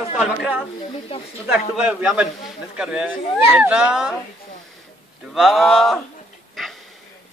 jsem stál dvakrát. No tak to bude, máme dneska 2. 1, 2,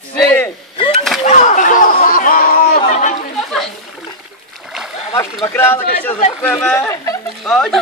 3. A máš to dvakrát, tak ještě zopakujeme. Pojď.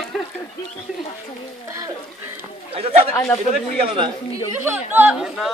A to neprý, ale ne. 1,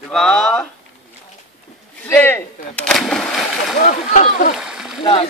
2, 3. Tak.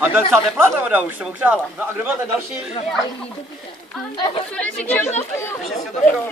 A to je docela teplá ta voda, už jsem ukřála. No a kdo byl ten další? Ještě si to pro.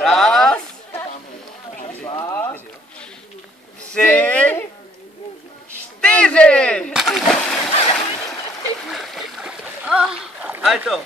Raz, 2, 3, 4. A je to.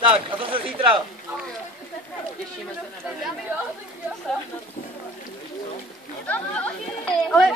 Tak, a to se zítra. Těšíme se na další. Ale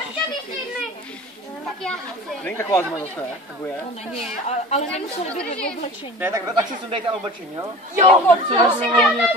není taková zima zase, ne? Nebo je? to není, ale nemuselo být v oblečení. Ne, tak si sundejte oblečení, jo? Jo, prosím tě.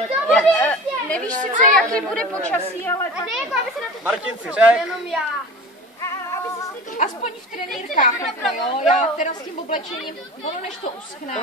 Nevíš sice, jaký bude počasí, ale tak... Martin si řek. Jenom já. Aspoň v trenýrkách, jako jo, já teda s tím oblečením, ono než to uschne,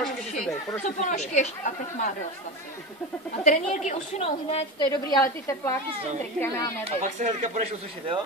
co ponožky ještě, a teď má dost asi. A trenýrky usunou hned, to je dobrý, ale ty tepláky s tím trikrám A pak se hnedka půjdeš usušit, jo?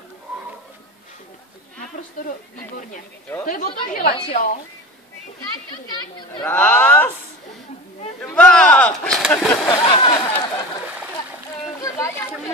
naprosto výborně. Jo? To je otožilec, jo? Raz, 2.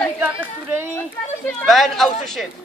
Říkáte studený. Ven a usušit.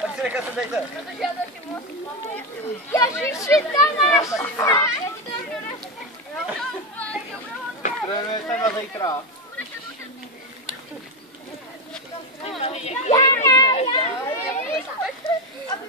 Tak si nechaj sundejte. Ježiši, tam Budeme tam na zítra.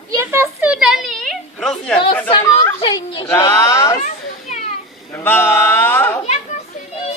Je to studený? Hrozně. No samozřejmě, že Raz, 2,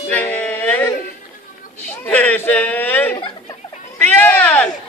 3, 4, 5.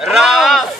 Raz.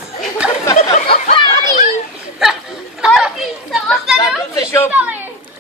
Tak, kluci, šup.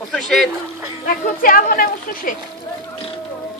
Usušit. tak kluci, já ho neusušit.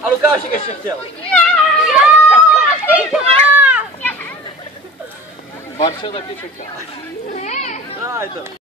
A Lukášek ještě chtěl. Maršel taky čeká. No, je to.